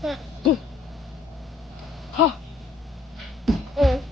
Ha.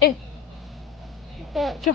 Eh. Cha.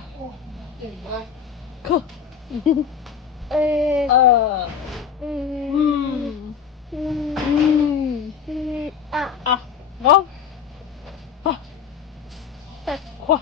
Ko. À. Ngon. Ha. Khoa.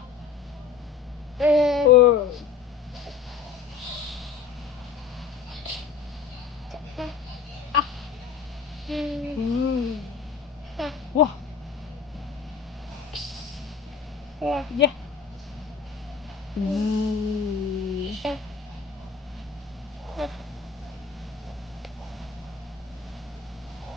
À. Wow. Yeah.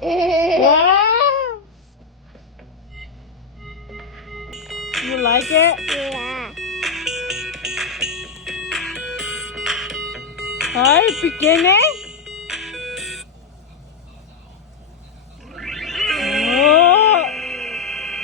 Wow. You like it? Yeah. Hi, beginning.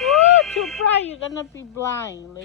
Oh, too bright. You're gonna be blind.